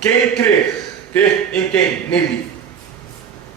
Quem crer em quem? Nele.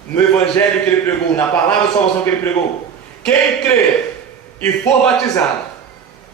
No Evangelho que ele pregou, na palavra de salvação que ele pregou. Quem crer e for batizado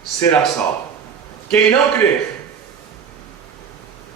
será salvo. Quem não crer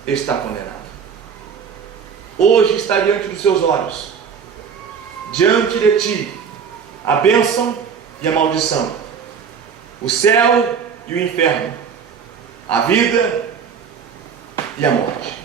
está condenado. Hoje está diante dos seus olhos, diante de ti, a bênção e a maldição, o céu e o inferno, a vida e a morte.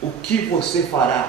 O que você fará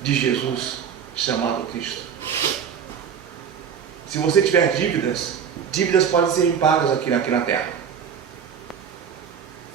de Jesus chamado Cristo? Se você tiver dívidas, dívidas podem ser pagas aqui na terra.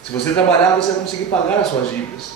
Se você trabalhar, você vai conseguir pagar as suas dívidas.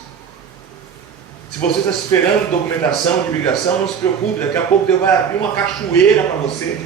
Se você está esperando documentação de imigração, não se preocupe, daqui a pouco Deus vai abrir uma cachoeira para você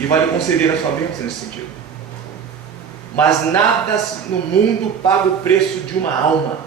e vai lhe conceder a sua bênção nesse sentido. Mas nada no mundo paga o preço de uma alma.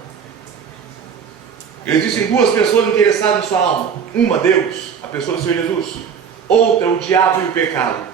Existem duas pessoas interessadas na sua alma. Uma, Deus, a pessoa do Senhor Jesus. Outra, o diabo e o pecado.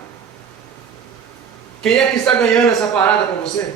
Quem é que está ganhando essa parada para você?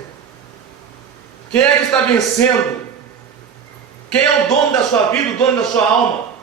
Quem é que está vencendo? Quem é o dono da sua vida, o dono da sua alma?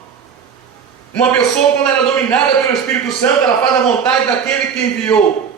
Uma pessoa, quando ela é dominada pelo Espírito Santo, ela faz a vontade daquele que enviou.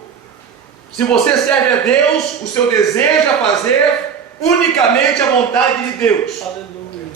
Se você serve a Deus, o seu desejo é fazer unicamente a vontade de Deus. Aleluia.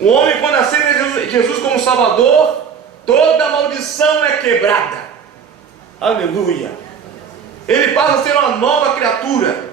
O homem, quando aceita Jesus como Salvador, toda maldição é quebrada. Aleluia. Ele passa a ser uma nova criatura.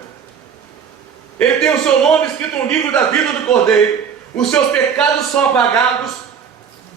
Ele tem o seu nome escrito no livro da vida do Cordeiro. Os seus pecados são apagados.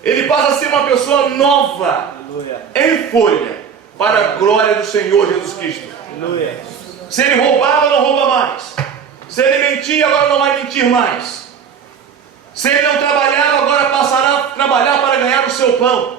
Ele passa a ser uma pessoa nova, Aleluia. em folha, para a glória do Senhor Jesus Cristo. Aleluia. Se ele roubava, não rouba mais. Se ele mentia, agora não vai mentir mais. Se ele não trabalhava, agora passará a trabalhar para ganhar o seu pão.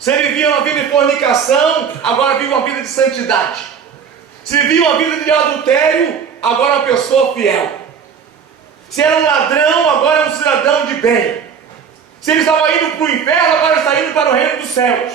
Se ele vivia uma vida de fornicação, agora vive uma vida de santidade. Se vivia uma vida de adultério, agora é uma pessoa fiel. Se era um ladrão, agora é um cidadão de bem. Se ele estava indo para o inferno, agora está indo para o reino dos céus.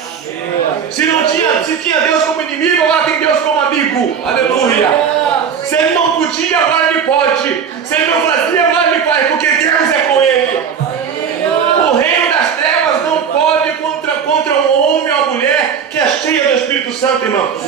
Se tinha Deus como inimigo, agora tem Deus como amigo. Aleluia. Se ele não podia, agora ele pode. Se ele não fazia, agora ele faz, porque Deus é com ele. O reino das trevas não pode contra um homem ou uma mulher que é cheia do Espírito Santo, irmãos.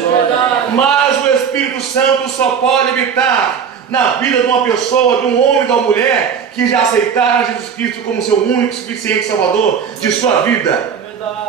Mas o Espírito Santo só pode habitar na vida de uma pessoa, de um homem ou de uma mulher que já aceitaram Jesus Cristo como seu único e suficiente Salvador de sua vida.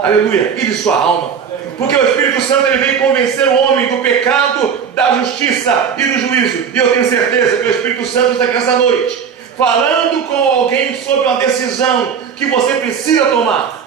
Aleluia. E de sua alma. Porque o Espírito Santo ele vem convencer o homem do pecado, da justiça e do juízo. E eu tenho certeza que o Espírito Santo está aqui nessa noite, falando com alguém sobre uma decisão que você precisa tomar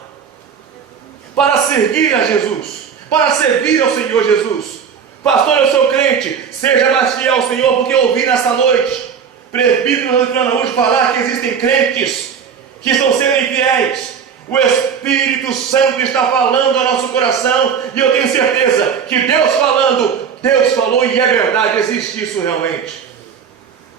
para seguir a Jesus, para servir ao Senhor Jesus. Pastor, eu sou crente, seja mais fiel ao Senhor, porque eu ouvi nessa noite presbíteros de Araújo falar que existem crentes que estão sendo infiéis. O Espírito Santo está falando ao nosso coração, e eu tenho certeza que Deus falando, Deus falou e é verdade, existe isso realmente.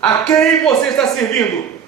A quem você está servindo?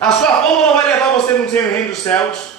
A sua fama não vai levar você no reino dos céus?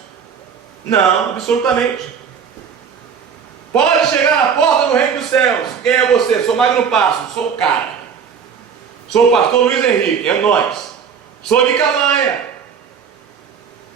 Não, absolutamente. Pode chegar na porta do reino dos céus. Quem é você? Sou Magno Passo, sou o cara. Sou o pastor Luiz Henrique, é nós. Sou de Camanha.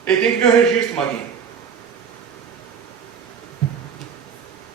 Ele tem que ver o registro, Maguinho.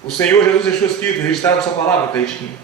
O Senhor Jesus deixou escrito, registrado na sua palavra, Peitinho,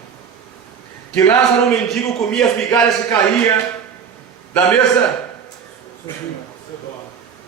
que Lázaro, o mendigo, comia as migalhas que caía da mesa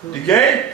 de quem?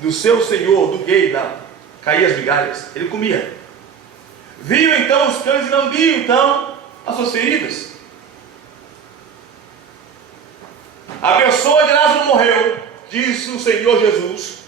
Do seu Senhor, do gay lá. Caía as migalhas, ele comia. Viam então os cães e lambiam então as suas feridas. A pessoa de Lázaro morreu, disse o Senhor Jesus,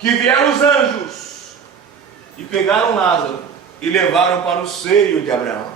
que vieram os anjos e pegaram Lázaro e levaram para o seio de Abraão.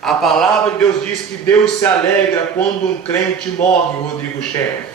A palavra de Deus diz que Deus se alegra quando um crente morre, Rodrigo Scher.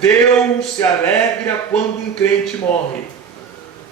Deus se alegra quando um crente morre,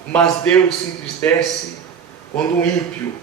mas Deus se entristece quando um ímpio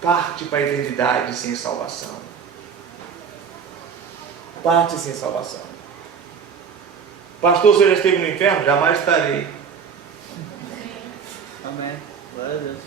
parte para a eternidade sem salvação. Parte sem salvação. Pastor, você já esteve no inferno? Jamais estarei. Amém. Glória a Deus.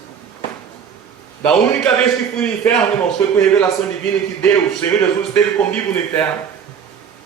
Da única vez que fui no inferno, irmãos, foi por revelação divina que Deus, o Senhor Jesus, esteve comigo no inferno,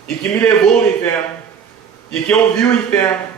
e que me levou no inferno, e que eu vi o inferno,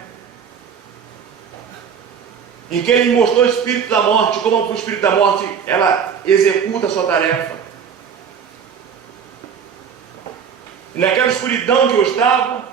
em que Ele me mostrou o espírito da morte, como o espírito da morte ela executa a sua tarefa. E naquela escuridão que eu estava,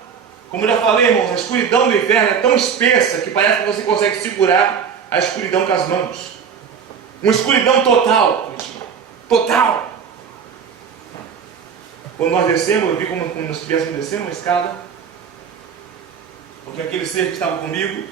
Como eu já falei, irmãos, a escuridão do inferno é tão espessa que parece que você consegue segurar a escuridão com as mãos. Uma escuridão total. Total. Quando nós descemos, eu vi como nós estivéssemos descendo uma escada, porque aquele ser que estava comigo,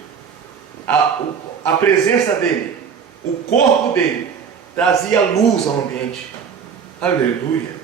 a presença dele, o corpo dele, trazia luz ao ambiente. Aleluia.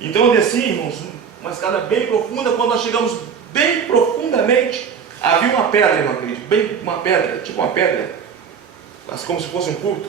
Então eu desci, irmãos, uma escada bem profunda. Quando nós chegamos bem profundamente, havia uma pedra, irmão, bem uma pedra, tipo uma pedra, como se fosse um culto.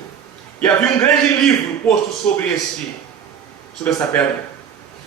E havia um grande livro posto sobre essa pedra.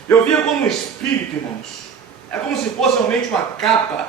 Eu via como um espírito, irmãos. É como se fosse realmente uma capa.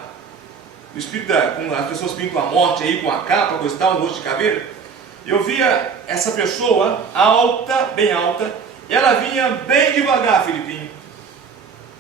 O espírito, como as pessoas pintam a morte aí com a capa, coisa e tal, um rosto de caveira. Eu via essa pessoa alta, bem alta, e ela vinha bem devagar, Filipinho.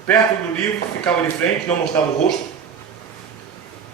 Perto do livro, ficava de frente, não mostrava o rosto.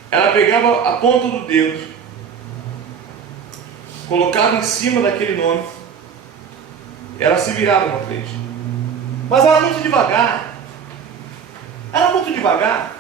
Ela pegava a ponta do dedo, colocava em cima daquele nome, ela se virava na frente. Mas era muito devagar. Era muito devagar.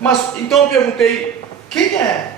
Mas então eu perguntei: quem é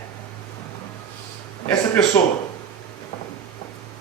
essa pessoa?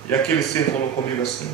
E aquele ser falou comigo assim: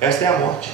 esta é a morte.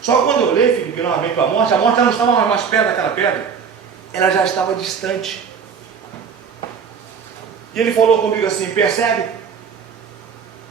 Só que quando eu olhei, Felipe, novamente para a morte não estava mais perto daquela pedra, ela já estava distante. E ele falou comigo assim: percebe?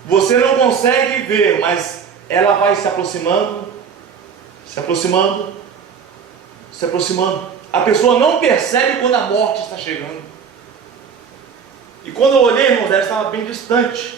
Você não consegue ver, mas ela vai se aproximando, se aproximando, se aproximando. A pessoa não percebe quando a morte está chegando. E quando eu olhei, irmãos, ela estava bem distante.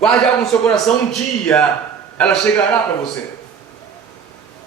Guarde algo no seu coração: um dia ela chegará para você.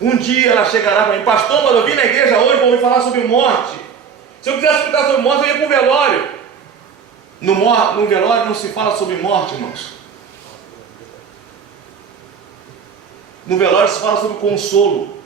Um dia ela chegará para mim. Pastor, mas eu vim na igreja hoje para ouvir falar sobre morte. Se eu quisesse escutar sobre morte, eu ia para o velório. No velório não se fala sobre morte, irmãos. No velório se fala sobre consolo.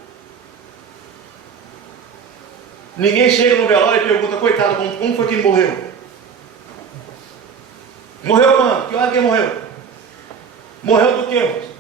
Ninguém chega no velório e pergunta: coitado, como foi que ele morreu? Morreu quando? Que hora que ele morreu? Morreu do quê, irmãos?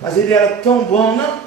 Mas ele era tão bom, não?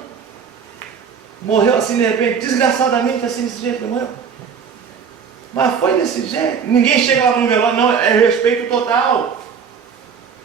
Morreu assim de repente, desgraçadamente assim desse jeito, não morreu? Mas foi desse jeito. Ninguém chega lá no velório, não. É respeito total.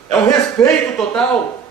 É um respeito total.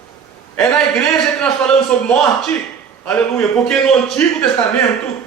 É na igreja que nós falamos sobre morte. Aleluia. Porque no Antigo Testamento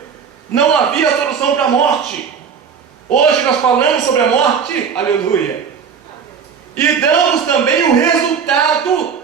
não havia solução para a morte. Hoje nós falamos sobre a morte. Aleluia. E damos também o resultado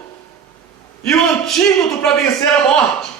e o antídoto para vencer a morte.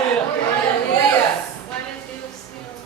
Aleluia.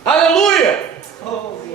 Aleluia.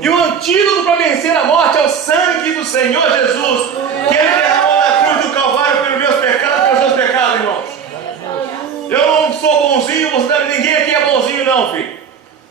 E o antídoto para vencer a morte é o sangue do Senhor Jesus, que Ele derramou na cruz do Calvário pelos meus pecados, irmãos. Eu não sou bonzinho, ninguém aqui é bonzinho não, filho.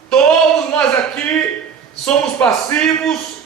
Todos nós aqui somos passivos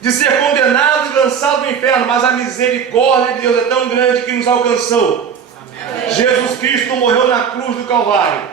de ser condenados e lançados no inferno, mas a misericórdia de Deus é tão grande que nos alcançou. Amém. Jesus Cristo morreu na cruz do Calvário.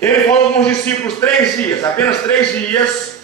Ele falou com os discípulos: 3 dias, apenas 3 dias,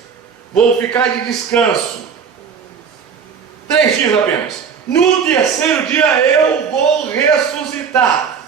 vou ficar de descanso. 3 dias apenas. No terceiro dia eu vou ressuscitar.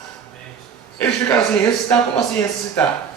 Eles ficaram assim: ressuscitar? Como assim ressuscitar?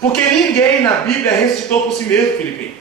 Porque ninguém na Bíblia ressuscitou por si mesmo, Filipinho.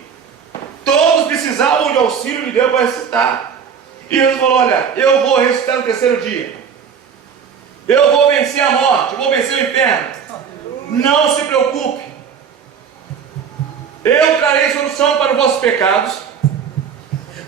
Todos precisavam de auxílio de Deus para ressuscitar. E Jesus falou: olha, eu vou ressuscitar no terceiro dia. Eu vou vencer a morte, vou vencer o inferno. Não se preocupe. Eu trarei solução para os vossos pecados.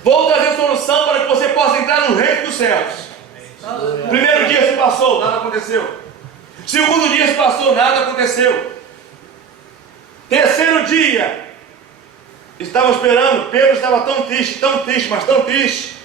Vou trazer solução para que você possa entrar no reino dos céus. Primeiro dia se passou, nada aconteceu. Segundo dia se passou, nada aconteceu. Terceiro dia, estava esperando. Pedro estava tão triste, mas tão triste.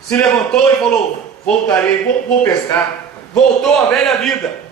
Se levantou e falou: voltarei, vou pescar. Voltou à velha vida.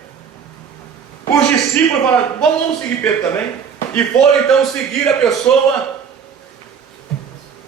Os discípulos falaram: vamos seguir Pedro também. E foram então seguir a pessoa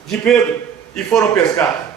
de Pedro e foram pescar.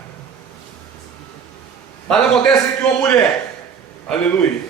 Mas acontece que uma mulher, aleluia,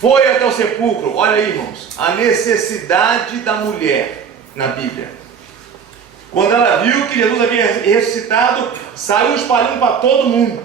foi até o sepulcro. Olha aí, irmãos, a necessidade da mulher na Bíblia. Quando ela viu que Jesus havia ressuscitado, saiu espalhando para todo mundo.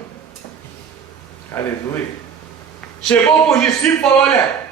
Aleluia. Chegou para os discípulos e falou: olha,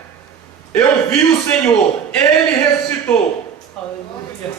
Eu vi o Senhor, Ele ressuscitou. Aleluia.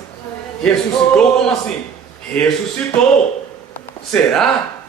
Ressuscitou como assim? Ressuscitou. Será?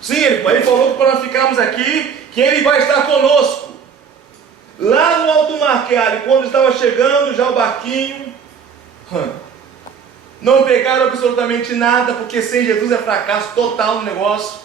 Sim, ele falou para nós ficarmos aqui, que Ele vai estar conosco. Lá no alto mar, quando estava chegando já o barquinho, não pegaram absolutamente nada, porque sem Jesus é fracasso total no negócio.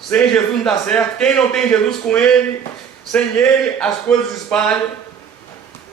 Sem Jesus não dá certo. Quem não tem Jesus com Ele, sem Ele as coisas espalham.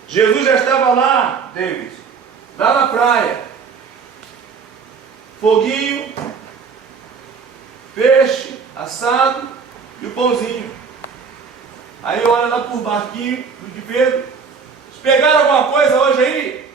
Jesus já estava lá, David, lá na praia. Foguinho, peixe assado e o pãozinho. Aí olha lá por barquinho de Pedro. Vocês pegaram alguma coisa hoje aí?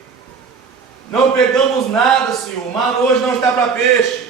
Não pegamos nada, Senhor. O mar hoje não está para peixe.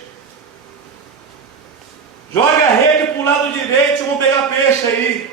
Joga a rede para o lado direito e vamos pegar peixe aí.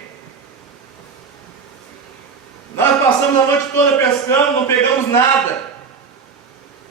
Nós passamos a noite toda pescando, não pegamos nada.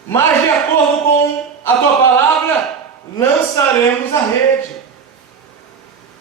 Mas de acordo com a tua palavra, lançaremos a rede.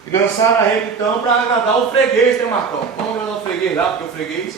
E lançaram a rede então para agradar o freguês, né, Marcão? Vamos agradar o freguês lá, porque o freguês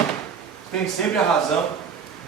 tem sempre a razão.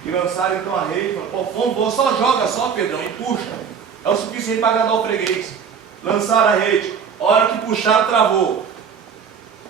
E lançaram então a rede, falaram, pô, só joga só, Pedrão, e puxa. É o suficiente para agradar o freguês. Lançaram a rede, a hora que puxaram, travou.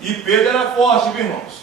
E Pedro era forte, viu, irmãos?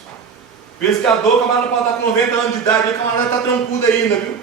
Pescador, o camarada pode estar com 90 anos de idade, o camarada está trampudo ainda, viu?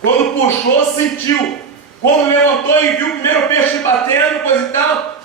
Quando puxou, sentiu. Quando levantou e viu o primeiro peixe batendo, coisa e tal,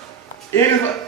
ele...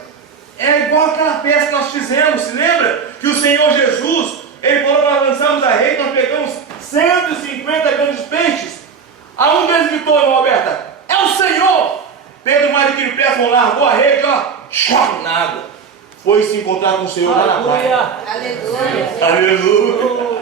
É igual aquela pesca que nós fizemos, se lembra? Que o Senhor Jesus, Ele falou para lançarmos a rede, nós pegamos 150 grandes peixes. A um deles gritou, irmão Alberta, é o Senhor! Pedro, mais que ele presta, largou a rede, ó, chorou na água. Foi se encontrar com o Senhor lá na praia. Aleluia. Aleluia.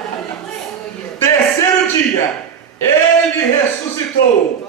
Terceiro dia, Ele ressuscitou.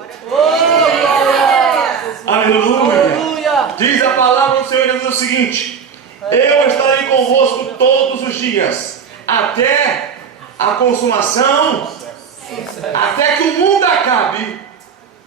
Aleluia. Diz a palavra do Senhor Jesus o seguinte: eu estarei convosco todos os dias, até a consumação, até que o mundo acabe.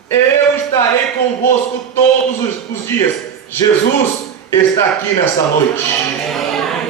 Eu estarei convosco todos os dias. Jesus está aqui nessa noite.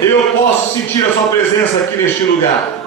Eu posso sentir a sua presença aqui neste lugar.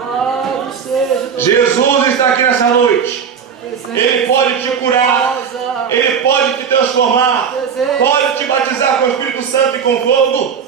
Jesus está aqui nessa noite. Ele pode te curar, Ele pode te transformar, pode te batizar com o Espírito Santo e com fogo.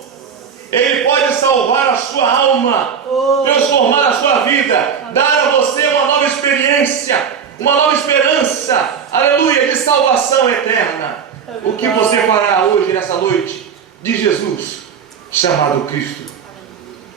Ele pode salvar a sua alma, transformar a sua vida, dar a você uma nova experiência, uma nova esperança, aleluia, de salvação eterna. O que você fará hoje, nessa noite, de Jesus, chamado Cristo?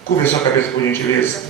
Curva sua cabeça por gentileza.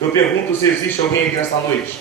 Eu pergunto se existe alguém aqui nessa noite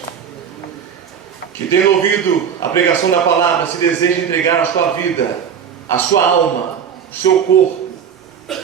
que, tendo ouvido a pregação da palavra, se deseja entregar a sua vida, a sua alma, o seu corpo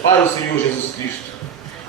para o Senhor Jesus Cristo.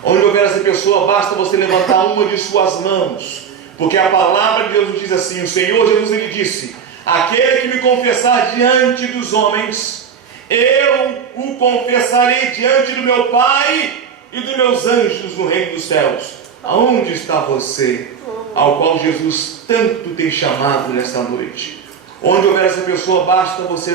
Onde houver essa pessoa, basta você levantar uma de suas mãos, porque a palavra de Deus diz assim: o Senhor Jesus, Ele disse, aquele que me confessar diante dos homens, eu o confessarei diante do meu Pai e dos meus anjos no reino dos céus. Aonde está você, ao qual Jesus tanto tem chamado nesta noite? Onde houver essa pessoa, basta você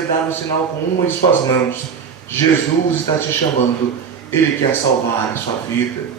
dar um sinal com uma de suas mãos. Jesus está te chamando. Ele quer salvar a sua vida,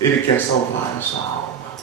Ele quer salvar a sua alma,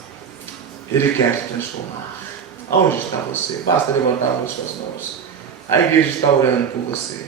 Ele quer te transformar. Aonde está você? Basta levantar uma de suas mãos. A igreja está orando por você.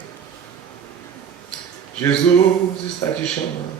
Jesus está te chamando.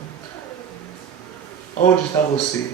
Aonde está você?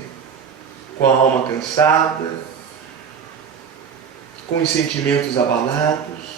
Com a alma cansada, com os sentimentos abalados?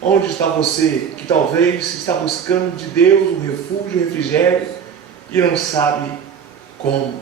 Onde está você que talvez está buscando de Deus um refúgio, um refrigério e não sabe como?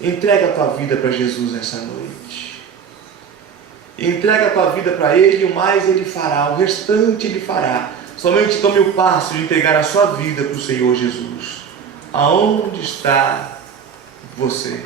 Entrega a tua vida para Jesus nessa noite. Entrega a tua vida para Ele e o mais Ele fará, o restante Ele fará. Somente tome o passo de entregar a sua vida para o Senhor Jesus. Aonde está você?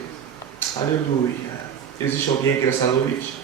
Aleluia. Existe alguém aqui nessa noite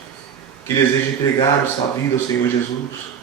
que deseja entregar a sua vida ao Senhor Jesus?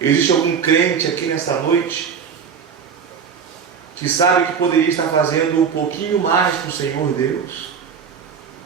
Existe algum crente aqui nessa noite que sabe que poderia estar fazendo um pouquinho mais para o Senhor Deus,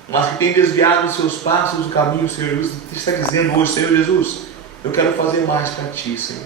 mas que tem desviado os seus passos do caminho do Senhor Jesus, e está dizendo hoje: Senhor Jesus, eu quero fazer mais para Ti, Senhor.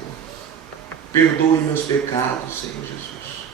Perdoe meus pecados, Senhor Jesus.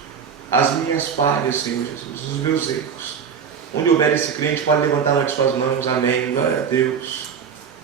as minhas falhas, Senhor Jesus, os meus erros. Onde houver esse crente, pode levantar uma de suas mãos. Amém. Glória a Deus.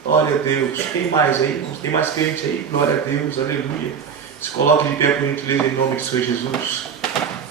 Glória a Deus. Tem mais aí, irmãos? Tem mais crente aí? Glória a Deus. Aleluia. Se coloque de pé, por gentileza, em nome de Senhor Jesus.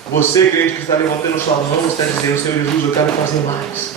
Você, crente, que está levantando sua mão, você está dizendo: Senhor Jesus, eu quero fazer mais.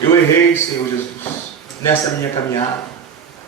Eu errei, Senhor Jesus, nessa minha caminhada.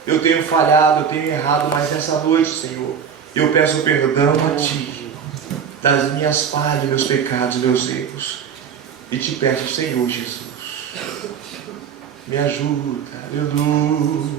Eu tenho falhado, eu tenho errado, mas nessa noite, Senhor, eu peço perdão a Ti das minhas falhas, meus pecados, meus erros. E te peço, Senhor Jesus, me ajuda. Aleluia.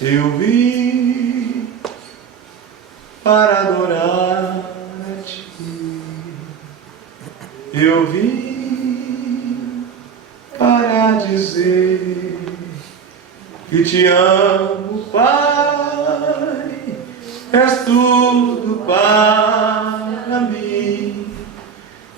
Eu vim para adorar a Ti. Eu vim para dizer que Te amo, Pai. És tudo para mim.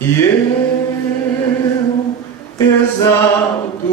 E eu exalto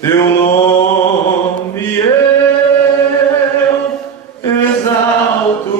Teu nome. Eu exalto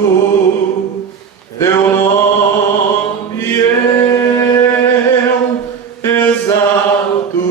Teu nome. Eu exalto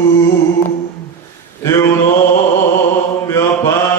Teu nome, ó Pai.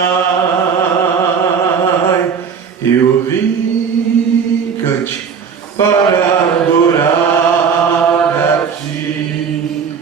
Eu vim, cante, para adorar a Ti.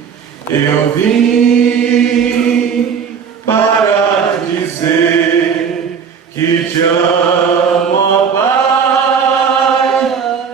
Eu vim para dizer que Te amo, ó Pai.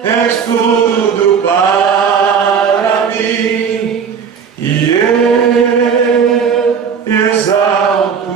És tudo para mim. E eu exalto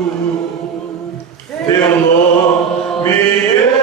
Teu nome. Eu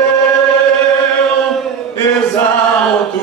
exalto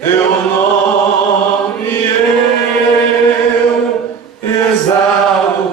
Teu nome. Eu exalto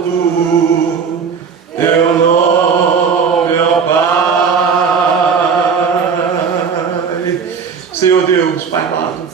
Teu nome, ó Pai. Senhor Deus, Pai amado,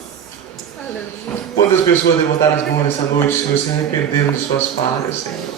quantas pessoas levantaram as mãos nessa noite, Senhor, se arrependendo de suas falhas, Senhor.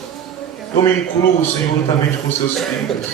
Eu me incluo, Senhor, juntamente com seus filhos.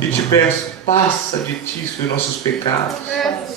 E te peço, passa de Ti, Senhor, nossos pecados.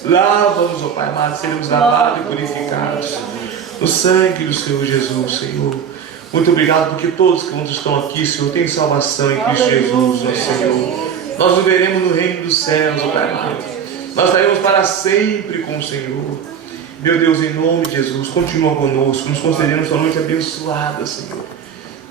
Lava-nos, ó Pai amado, seremos lavados e purificados no sangue do Senhor Jesus, Senhor. Muito obrigado, porque todos que estão aqui, Senhor, têm salvação em Cristo Jesus, nosso Senhor. Nós nos veremos no reino dos céus, ó Pai amado. Nós estaremos para sempre com o Senhor. Meu Deus, em nome de Jesus, continua conosco, nos concedendo essa noite abençoada, Senhor.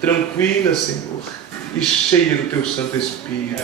Tranquila, Senhor, e cheia do Teu Santo Espírito.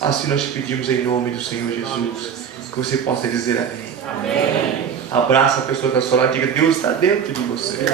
Assim nós te pedimos em nome do Senhor Jesus, que você possa dizer amém. Amém. Abraça a pessoa que está ao seu lado, diga: Deus está dentro de você.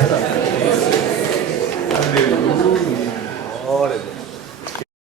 Aleluia.